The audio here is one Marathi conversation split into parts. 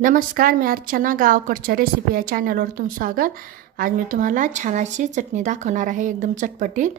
नमस्कार, मी अर्चना गावकडच्या रेसिपी या चॅनलवर तुमचं स्वागत. आज मी तुम्हाला छान अशी चटणी दाखवणार आहे. एकदम चटपटीत,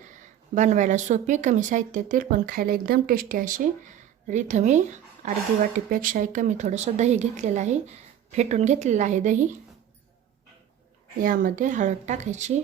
बनवायला सोपी, कमी साहित्यातील पण खायला एकदम टेस्टी अशी. तर इथं मी अर्धी वाटीपेक्षाही कमी थोडंसं दही घेतलेलं आहे, फेटून घेतलेलं आहे दही. यामध्ये हळद टाकायची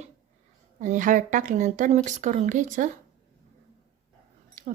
आणि हळद टाकल्यानंतर मिक्स करून घ्यायचं.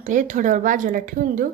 ते थोड्या वेळ बाजूला ठेवून देऊ.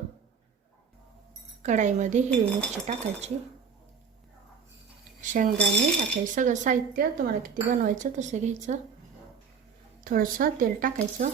कढाईमध्ये हिरवी मिरची टाकायची, शेंगदाणे. आता हे सगळं साहित्य तुम्हाला किती बनवायचं तसं घ्यायचं. थोडंसं तेल टाकायचं.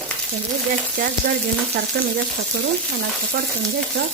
तर गॅसच्या गरजेनुसार कमी जास्त करून छान असं परतून घ्यायचं.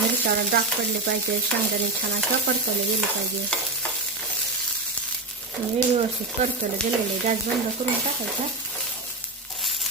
मिरच्याला डाग पडले पाहिजे, शेंगदाणे छान असं परतवले गेले पाहिजे. हे व्यवस्थित परतवलं गेलेले गॅस बंद करून टाकायचा.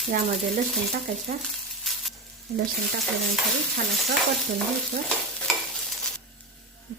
यामध्ये लसूण टाकायचा. लसूण टाकल्यानंतर छान असं परतून घ्यायचं.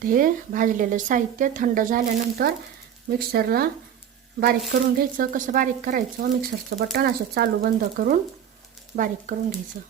हे भाजलेलं साहित्य थंड झाल्यानंतर मिक्सरला बारीक करून घ्यायचं. कसं बारीक करायचं, मिक्सरचं बटन असं चालू बंद करून बारीक करून घ्यायचं.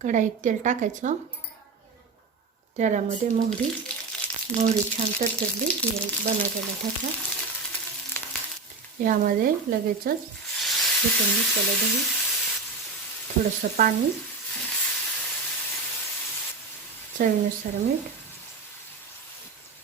कढाईत तेल टाकायचं. तेलामध्ये मोहरी छान तडतडली की बनवलेला टाका. यामध्ये लगेचच फेटून घेतलेलं दही, थोडंसं पाणी, चवीनुसार मीठ.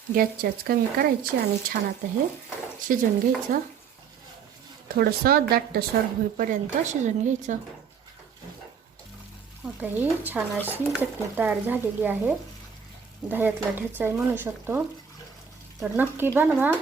गॅसच्याच कमी करायची आणि छान आता हे शिजून घ्यायचं. थोडंसं दाटसर होईपर्यंत शिजून घ्यायचं. आता ही छान अशी चटणी तयार झालेली आहे. दह्यातला ठेचाही म्हणू शकतो. तर नक्की बनवा.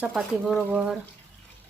चपाती बरोबर,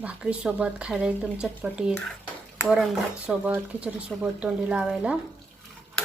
भाकरीसोबत खायला एकदम चटपटीत, वरण भातसोबत, खिचडीसोबत तोंडी लावायला.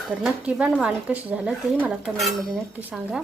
तर नक्की बनवा आणि कशी झालं तेही मला कमेंटमध्ये नक्की सांगा.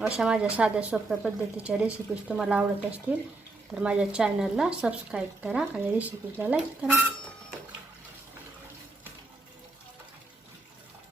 अशा माझ्या साध्या सोप्या पद्धतीच्या रेसिपीज तुम्हाला आवडत असतील तर माझ्या चॅनलला सबस्क्राईब करा आणि रेसिपीला लाईक करा.